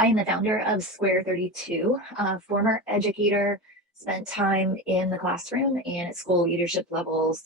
I am the founder of Square 32, a former educator, spent time in the classroom and at school leadership levels,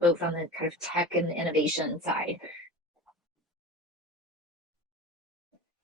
both on the kind of tech and innovation side.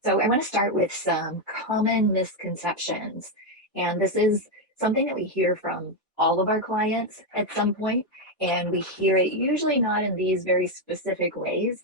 So I want to start with some common misconceptions. And this is something that we hear from all of our clients at some point, and we hear it usually not in these very specific ways,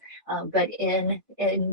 but in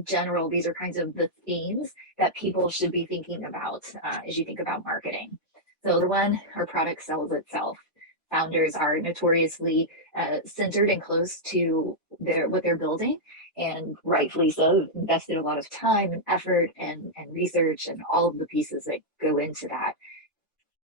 general, these are kinds of the themes that people should be thinking about as you think about marketing. So the one, our product sells itself. Founders are notoriously centered and close to what they're building, and rightfully so, invested a lot of time and effort and research and all of the pieces that go into that.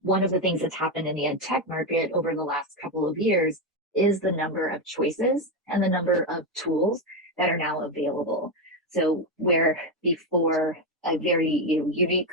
One of the things that's happened in the ed tech market over the last couple of years is the number of choices and the number of tools that are now available. So where before a very unique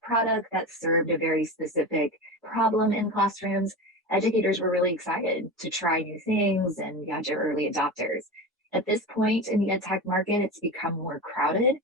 product that served a very specific problem in classrooms, educators were really excited to try new things, and you had your early adopters. At this point in the ed tech market, it's become more crowded.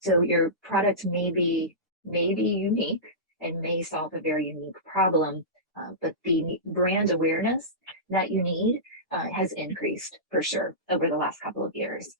So your product may be unique and may solve a very unique problem, but the brand awareness that you need has increased for sure over the last couple of years.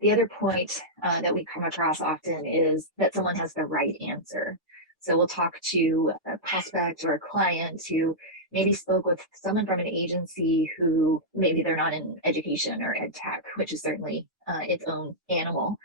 The other point that we come across often is that someone has the right answer. So we'll talk to a prospect or a client who maybe spoke with someone from an agency who maybe they're not in education or ed tech, which is certainly its own animal.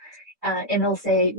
And they'll say,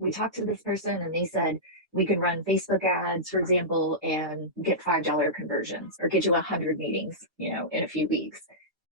we talked to this person and they said, we can run Facebook ads, for example, and get $5 conversions or get you 100 meetings, in a few weeks.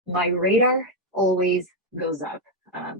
My radar always goes up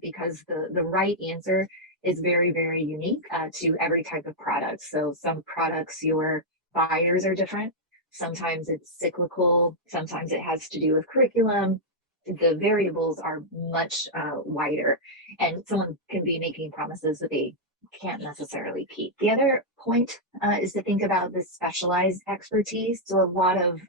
because the right answer is very, very unique to every type of product. So some products, your buyers are different. Sometimes it's cyclical. Sometimes it has to do with curriculum. The variables are much wider, and someone can be making promises that they can't necessarily keep. The other point is to think about the specialized expertise. So a lot of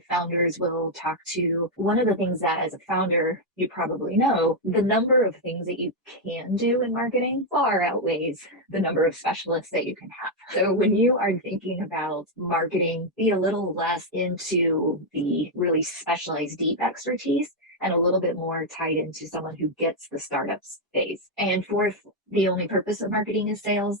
founders will talk to, one of the things that as a founder, you probably know, the number of things that you can do in marketing far outweighs the number of specialists that you can have. So when you are thinking about marketing, be a little less into the really specialized deep expertise and a little bit more tied into someone who gets the startups phase. And fourth, the only purpose of marketing is sales.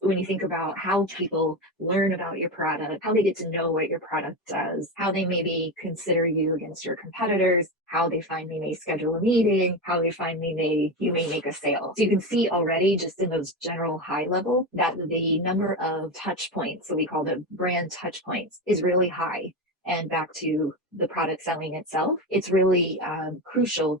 When you think about how people learn about your product, how they get to know what your product does, how they maybe consider you against your competitors, how they finally may schedule a meeting, how they finally you may make a sale. So you can see already just in those general high level that the number of touch points, so we call them brand touch points, is really high. And back to the product selling itself, it's really crucial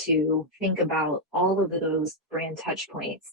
to think about all of those brand touch points.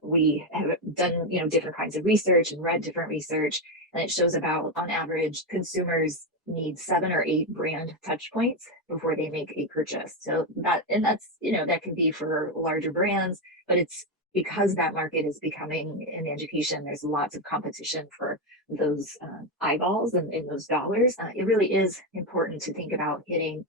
We have done different kinds of research and read different research, and it shows about on average consumers need 7 or 8 brand touch points before they make a purchase. So that's that can be for larger brands, but it's because that market is becoming in education, there's lots of competition for those eyeballs and those dollars. It really is important to think about hitting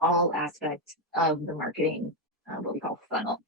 all aspects of the marketing, what we call funnel.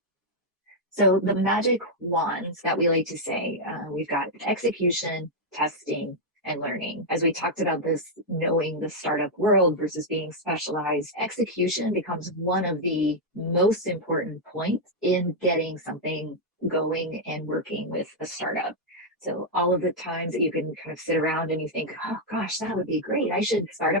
So the magic wands that we like to say, we've got execution, testing, and learning. As we talked about this, knowing the startup world versus being specialized, execution becomes one of the most important points in getting something going and working with a startup. So all of the times that you can kind of sit around and you think, oh gosh, that would be great. I should start a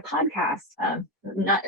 podcast. Not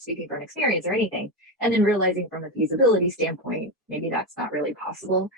speaking from experience or anything. And then realizing from a feasibility standpoint, maybe that's not really possible.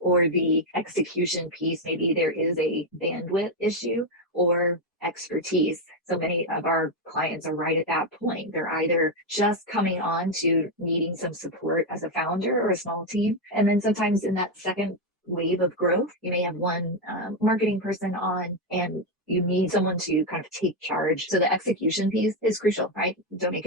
Or the execution piece, maybe there is a bandwidth issue or expertise. So many of our clients are right at that point. They're either just coming on to needing some support as a founder or a small team. And then sometimes in that second wave of growth, you may have one marketing person on and you need someone to kind of take charge. So the execution piece is crucial, right? Don't make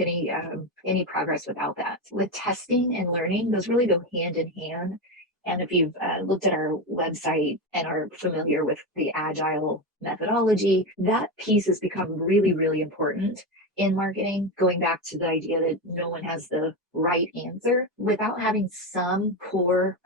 any progress without that. With testing and learning, those really go hand in hand. And if you've looked at our website and are familiar with the agile methodology, that piece has become really, really important in marketing, going back to the idea that no one has the right answer without having some core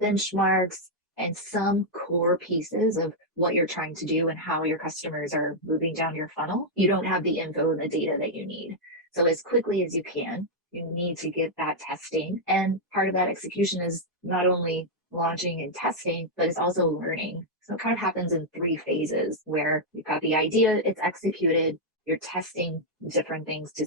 benchmarks, and some core pieces of what you're trying to do and how your customers are moving down your funnel, you don't have the info and the data that you need. So as quickly as you can, you need to get that testing. And part of that execution is not only launching and testing, but it's also learning. So it kind of happens in 3 phases where you've got the idea, it's executed, you're testing different things to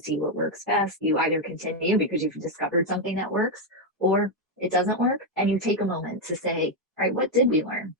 see what works best. You either continue because you've discovered something that works, or it doesn't work, and you take a moment to say, all right, what did we learn?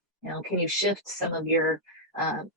Can you shift some of your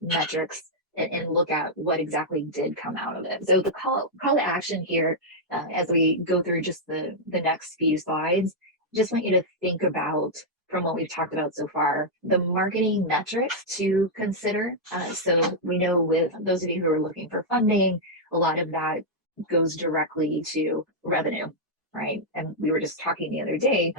metrics and look at what exactly did come out of it? So the call to action here, as we go through just the next few slides, just want you to think about, from what we've talked about so far, the marketing metrics to consider. So we know with those of you who are looking for funding, a lot of that goes directly to revenue, right? And we were just talking the other day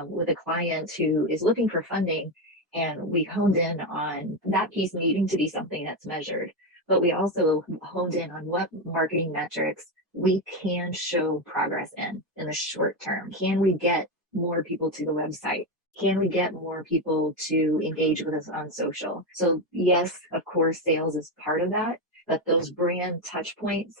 with a client who is looking for funding, and we honed in on that piece needing to be something that's measured. But we also honed in on what marketing metrics we can show progress in the short term. Can we get more people to the website? Can we get more people to engage with us on social? So yes, of course, sales is part of that, but those brand touch points,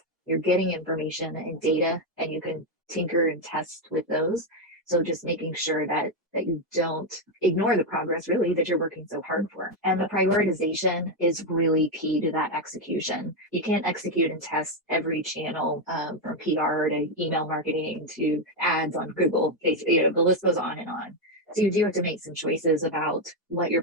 you're getting information and data, and you can tinker and test with those. So just making sure that you don't ignore the progress really that you're working so hard for. And the prioritization is really key to that execution. You can't execute and test every channel, from PR to email marketing to ads on Google, Facebook, the list goes on and on. So you do have to make some choices about what your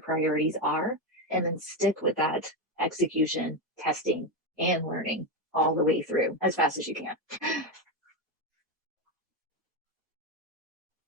priorities are, and then stick with that execution, testing, and learning all the way through as fast as you can.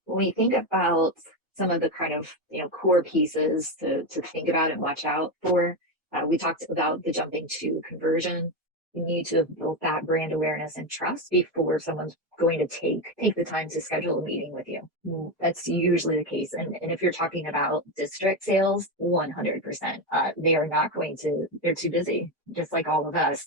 When we think about some of the kind of core pieces to think about and watch out for, we talked about the jumping to conversion. You need to have built that brand awareness and trust before someone's going to take the time to schedule a meeting with you. That's usually the case. And if you're talking about district sales, 100%, they are not going to, they're too busy, just like all of us.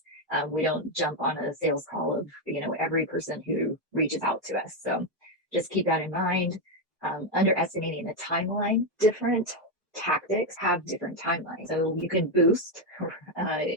We don't jump on a sales call of, every person who reaches out to us. So just keep that in mind. Underestimating the timeline, different tactics have different timelines. So you can boost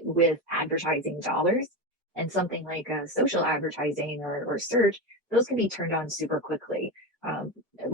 with advertising dollars, and something like social advertising or search, those can be turned on super quickly.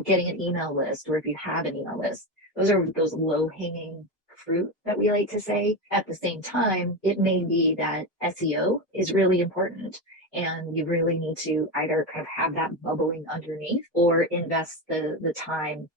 Getting an email list, or if you have an email list, those are those low hanging fruit that we like to say. At the same time, it may be that SEO is really important, and you really need to either kind of have that bubbling underneath or invest the time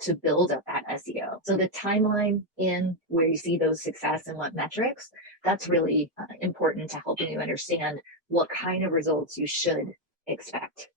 to build up that SEO. So the timeline in where you see those success and what metrics, that's really important to helping you understand what kind of results you should expect.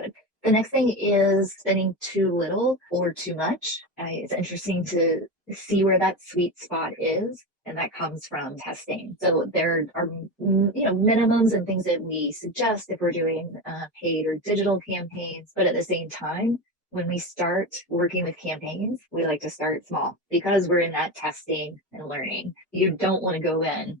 The next thing is spending too little or too much. It's interesting to see where that sweet spot is, and that comes from testing. So there are minimums and things that we suggest if we're doing paid or digital campaigns, but at the same time, when we start working with campaigns, we like to start small because we're in that testing and learning. You don't want to go in,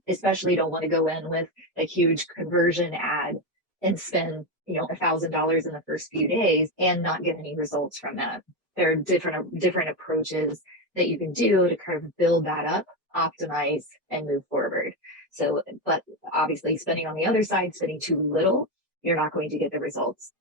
especially don't want to go in with a huge conversion ad and spend $1,000 in the first few days and not get any results from that. There are different approaches that you can do to kind of build that up, optimize, and move forward. So, but obviously spending on the other side, spending too little, you're not going to get the results.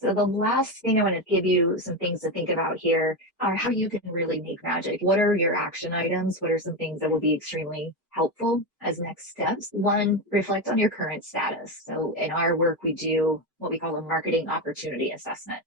So the last thing I want to give you some things to think about here are how you can really make magic. What are your action items? What are some things that will be extremely helpful as next steps? One, reflect on your current status. So in our work, we do what we call a marketing opportunity assessment.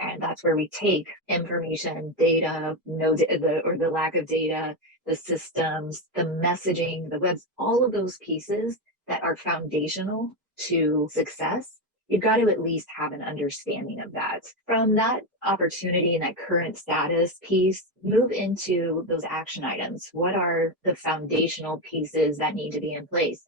And that's where we take information, data, the lack of data, the systems, the messaging, the webs, all of those pieces that are foundational to success. You've got to at least have an understanding of that. From that opportunity and that current status piece, move into those action items. What are the foundational pieces that need to be in place?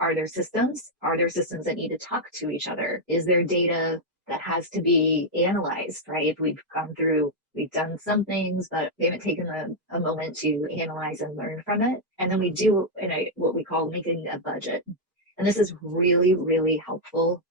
Are there systems? Are there systems that need to talk to each other? Is there data that has to be analyzed, right? If we've done some things, but we haven't taken a moment to analyze and learn from it. And then we do what we call making a budget. And this is really, really helpful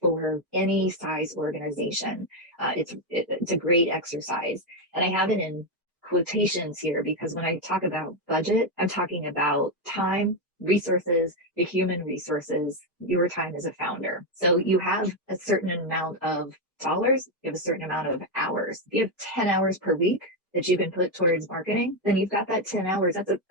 for any size organization. It's a great exercise. And I have it in quotations here because when I talk about budget, I'm talking about time, resources, the human resources, your time as a founder. So you have a certain amount of dollars, you have a certain amount of hours. If you have 10 hours per week that you can put towards marketing, then you've got that 10 hours. That's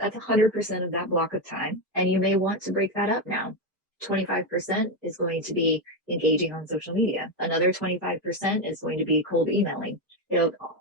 100% of that block of time. And you may want to break that up now. 25% is going to be engaging on social media. Another 25% is going to be cold emailing.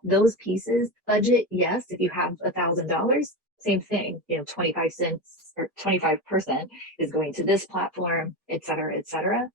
Those pieces, budget, yes, if you have $1,000, same thing, 25 cents or 25% is going to this platform, et cetera, et cetera.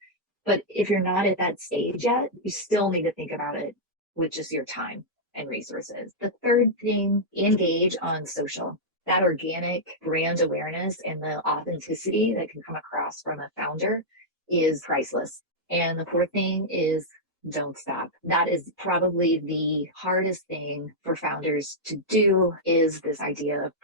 But if you're not at that stage yet, you still need to think about it with just your time and resources. The third thing, engage on social. That organic brand awareness and the authenticity that can come across from a founder is priceless. And the fourth thing is don't stop. That is probably the hardest thing for founders to do, is this idea of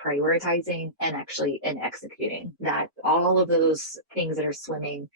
prioritizing and executing. That all of those things that are swimming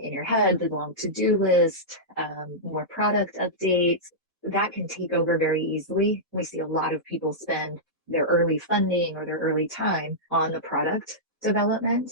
in your head, the long to-do list, more product updates, that can take over very easily. We see a lot of people spend their early funding or their early time on the product development.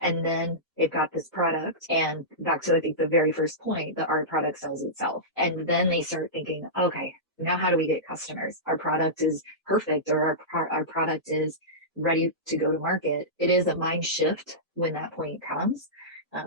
And then they've got this product, and back to, I think, the very first point, the art product sells itself. And then they start thinking, okay, now how do we get customers? Our product is perfect, or our product is ready to go to market. It is a mind shift when that point comes.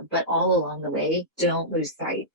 But all along the way, don't lose sight